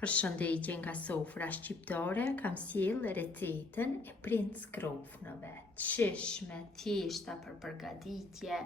Përshëndetje nga sofra shqiptare, kam sjell recetën e princ krofnëve, tshishme, thjeshta për përgatitje,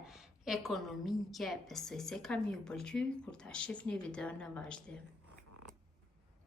ekonomike, besoj se kam ju pëlqy kur ta shihni videon në vazhdim.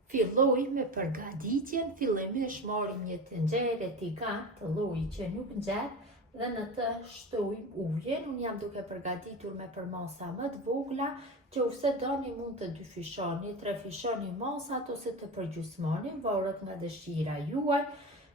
Filloj me përgatitjen, fillimisht marrim një tenxhere tigan të lloji që nuk nxeh dhe në të shtojmë ullin. Unë jam duke përgatitur me përmasa më të vogla, qofse doni mund të dyfishoni, trefishoni masat ose të përgjysmoni, varet nga dëshira juaj.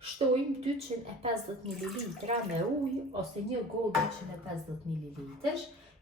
Shtojmë 250 ml me ujë ose një gotë 250 ml.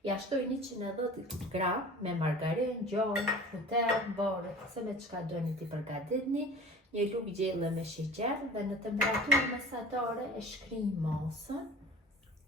Ja shtoj 110 gram me margarinë, gjallë, puter, varet se me çka doni t'i përgatitni, një lugë gjelle me sheqer dhe në temperaturë mesatare e shkrim masën.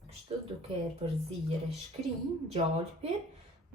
Kështu duke e përzirë e shkrim gjalpin,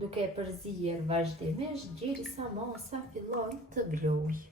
duke e përzirë vazhdimisht derisa masa fillon të vlojë.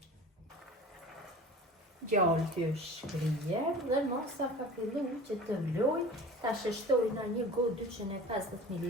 Gjalpi është shkrier dhe masa ka filluar që të vlojë. Tash e shtoj në një gotë 250 ml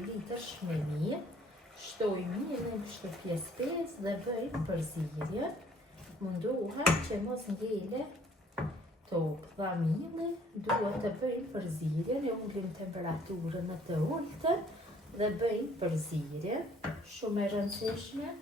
me mirë. Shtoj mirë në shtëpjes pesë dhe bëj përzirjen. Mundohem që mos ngele tokë dha milli, duhet të bëjmë përzirjen, e ullim temperaturën në të ultën dhe bëjmë përzirjen. Shumë e rëndësishme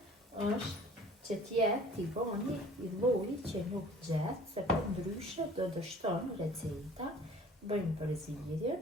është që t'jetë t'i bani i lloji që nuk gjet, se për ndryshe do dështon receta. Bëjmë përzirjen.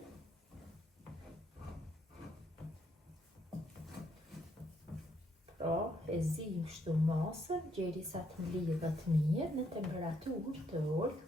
Pra, e zim kështu masën derisa të mlidhet mirë në temperaturë të ulët.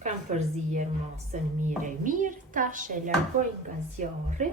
Kam përzirë masën mirë, tash e largoj nga zjarri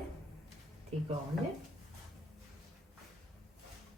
tiganin.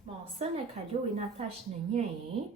Masën e kalojna tash në një enë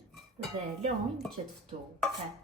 dhe e lajmë që të ftohet.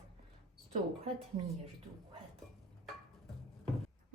Ftohet mirë duhet.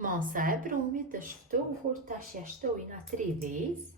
Masa e brumit është ftohur, tash ja shtojna 3 vezë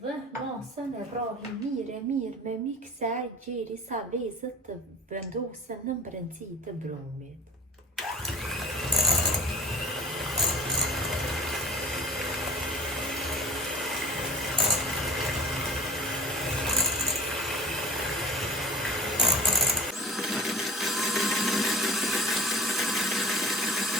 dhe masën e rrahim mirë me mikser derisa vezët të vendosen në brendësi të brumit.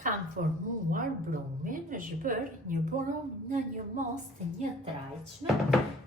Kam formuar brumin, është bërë një brum në një masë të njëtrajtshme,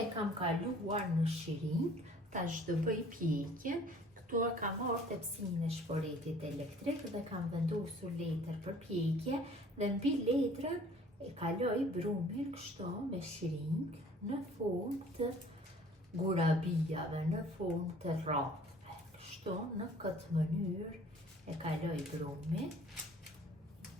e kam kaluar në shiring, tash do bëj pjekjen. Këtu e kam marrë tepsinë e shporetit elektrik dhe kam vendosur letër për pjekje dhe mbi letrën e kaloj brumin kështu me shiring në formë të gurabijave, në formë të rrafëve. Kështu në këtë mënyrë e kaloj brumin.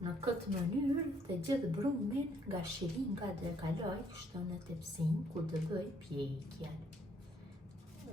Në këtë mënyrë të gjithë brumin nga shiringa dhe kaloj kështu në tepsinë ku të bëj pjekjen.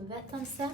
Vetëm se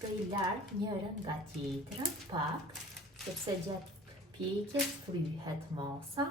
të i larg njërën nga tjetrën pak, sepse gjatë pjekjes fryhet masa,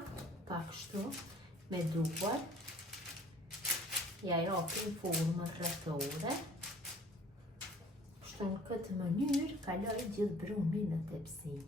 pak kështu me duar, ja japim formën rrethore. Kështu në këtë mënyrë kaloj gjithë brumin në tepsinë.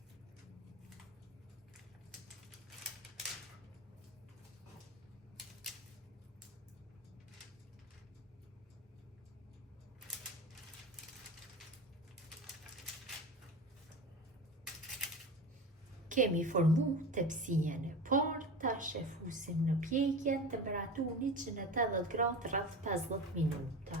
Kemi formu tepsien e parë, tash e fusim në pjekjen, temperaturë 180 gradë rreth 50 minuta.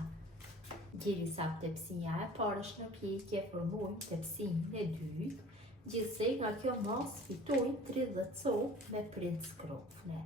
Derisa tepsia e parë është në pjekje, formojmë tepsinë e dytë. Gjithsej nga kjo masë fitojmë 30 copë me princ krofne.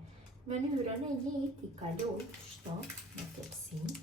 Mënyrën e njëjtë i kaloj kështu në tepsinë.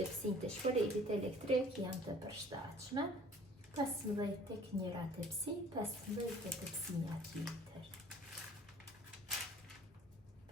Tepsinë e shporetit elektrik janë të përshtatshme. 15 tek njëra tepsi, 15 tek tepsia tjetër.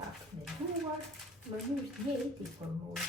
Pak me duar, mënyrë të njëjtë i formoj.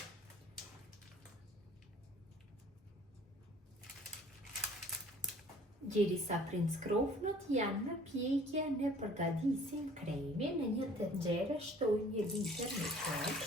Derisa Prince Krofnët janë në pjekje në përgatisin kremin, në një tenxhere shtojmë 1 litër me qenë.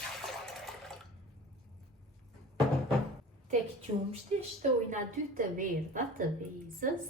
Tek qumshti shtojna 2 të verdha të vezës.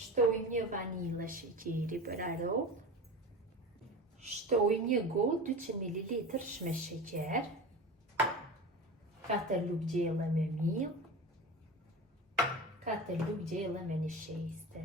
Shtojmë 1 vanilë sheqeri për aromë. Shtojmë 1 gotë 200 ml me sheqer. 4 lugë gjelle me miell. 4 lugë gjelle me një sheste.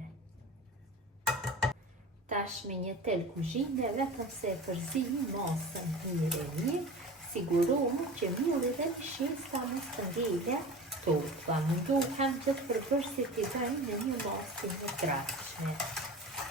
Tash me një tel kuzhine vetëm se përzi masën mirë. Sigurohu që muri dhe një shesta mos të ngele tokë. Mundohem që të përbërësit t'i bëjmë në një masë të një trashme.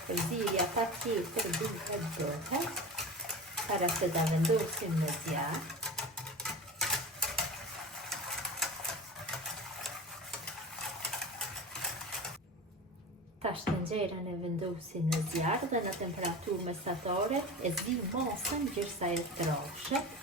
Përzirja pa tjetër duhet bëhet para se ta vendosim në zjarr. Tash tenxherën e vendosim në zjarr dhe në temperaturë mesatare e zi masën gjersa e trashet.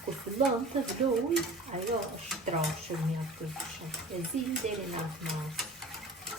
Kur fillon të vlojë, ajo është trashur mjaftueshëm. E zim deri në atë masë.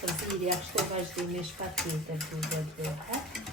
Përzirja ashtu vazhdimisht patjetër duhet bëhet.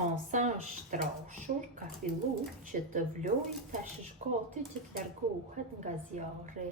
Masa është trashur, ka fillu që të vlojë, tash është gati që të largohet nga zjarri.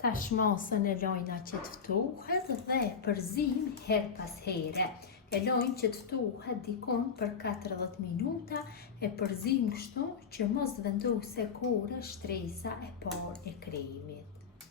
Tash masën e lojna që të ftohet dhe e përzim her pas here. E lojnë që të ftohet dikon për 40 minuta, e përzim kështu që mos vendose kore shtresa e parë e kremit.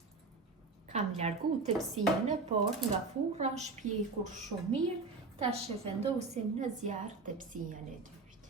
Kam largu tepsinë e parë nga furra, është pjekur shumë mirë. Tash e vendosim në zjarr tepsinë e dytë.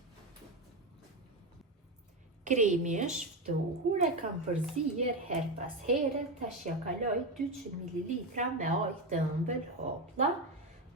Kremi është ftohur, e kam përzier her pas here, tash ja kaloj 200 ml me ujë të ëmbël hoplla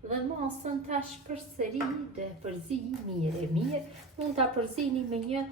dhe masën tash përsëri dhe përzi mirë. Mund ta përzini me një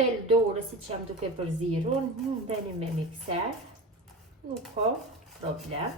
tel dore siç jam duke përzirë unë, mundeni me mikser, nuk ka problem.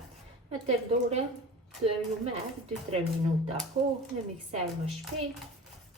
Me tel dore të ju merë 2-3 minuta kohë, në mikser më shpejt,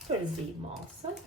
përzi masën.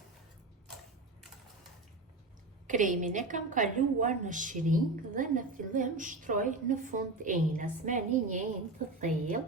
Kremin e kam kaluar në shiringë dhe në fillim shtroj në fund enës me një enë të thellë.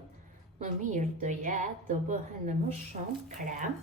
Më mirë do jetë të bëhen dhe më shumë krem.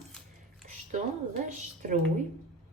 Kështu dhe shtroj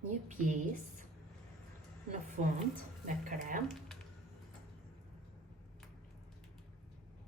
një pjesë në fund me krem.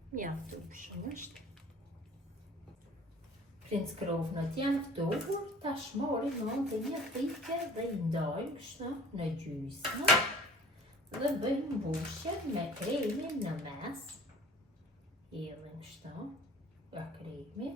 Mjaftueshëm është. Prince Krofnët janë ftohur, tash morim një thike dhe i ndajmë kështu në gjysmë dhe bëjmë mbushje me kremin në mes. Hedhim kështu nga kremi,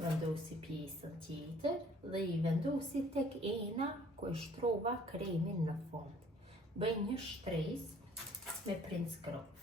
vendosi pjesën tjetër dhe i vendosi tek ena ku e shtrova kremin në fund. Bëj një shtresë me Prince Krofnët.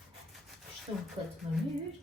Kështu në këtë mënyrë,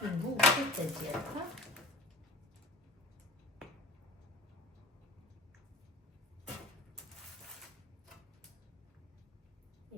i mbushit të gjitha.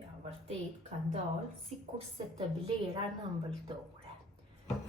Ja, vërtet ka ndalë si kurse të blera në ëmbëltore.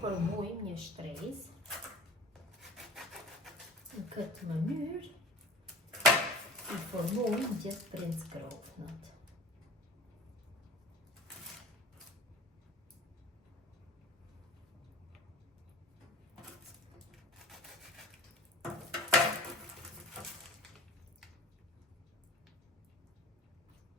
Formojmë një shtresë. Në këtë mënyrë, i formojmë gjithë Prince Krofnët.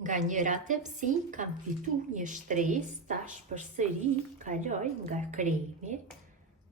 Nga njëra tepsi kam fitu një shtresë, tash përsëri kaloj nga kremi.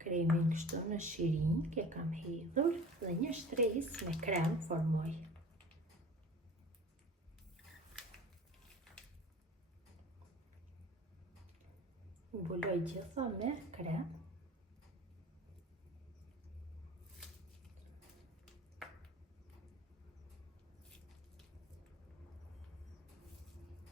Kremin kështu në shiringë e kam hedhur dhe një shtresë me krem formoj. Mbuloj gjitha me krem.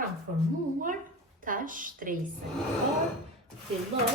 kam formuar, tash shtresën e parë, filloj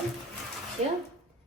që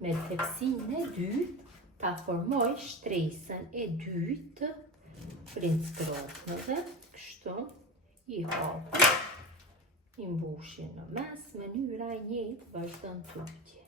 me tepsinë e dytë ta formoj shtresën e dytë princ krofnëve, kështu i hap, i mbushje në mes, mënyra e njëjtë vazhdon tutje.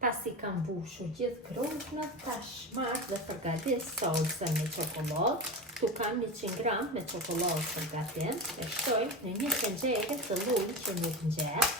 Pasi kam mbushur gjithë krofnat, tash marr dhe përgatis salsën me çokoladë. Tu kam 100 gram me çokoladë përgatim. E shtoj në një tenxhere të lloj që nuk nxeh.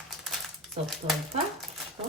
Sottolpa, kështu.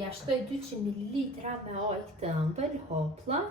Ja shtoj 200 ml me ujë të ëmbël, hopla.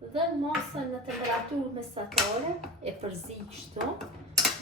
Dhe masën në temperaturë mesatare e përzi kështu,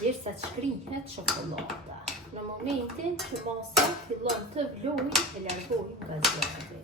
derisa të shkrihet çokolada. Në momentin që masa fillon të vlojë, e largoj nga zjarri.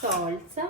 Salca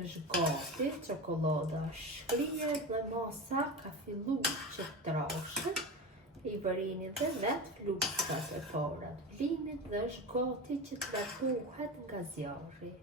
është gati, çokolada shkrihet dhe masa ka filluar që të trashet. I bërini dhe vetë fluskat e para të vlimit dhe është gati që të largohet nga zjarri.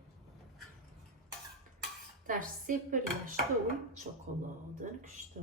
Tash sipër ja shtoj çokoladën kështu.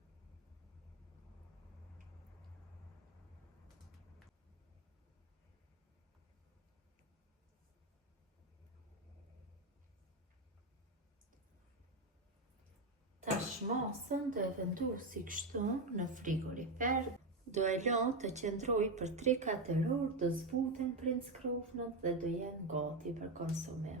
Tash masën do e vendosi kështu në frigorifer. Do e lëm të qëndroj për 3-4 orë, do zbuten princ krofnët dhe do jenë gati për konsumim.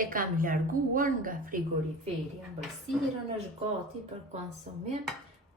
E kam larguar nga frigoriferi, ëmbëlsirën është gati për konsumim.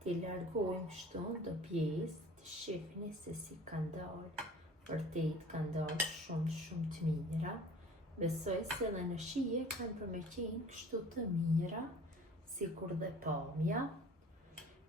T'i largojmë kështu do pjesë, të shihni se si kanë dalë. Vërtet kanë dalë shumë të mira. Besoj se edhe në shije kanë përmeqenë kështu të mira, sikur dhe pamja.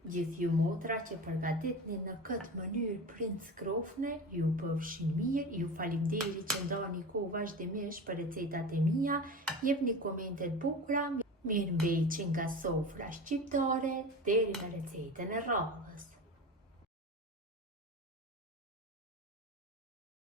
Gjithë ju motra që përgatitni në këtë mënyrë princ krofne, ju pëfshin mirë, ju faleminderit që ndani kohë vazhdimisht për recetat e mia, jepni komente të bukura, mirëmbëjtje nga sofra shqiptare, deri në recetën e radhës.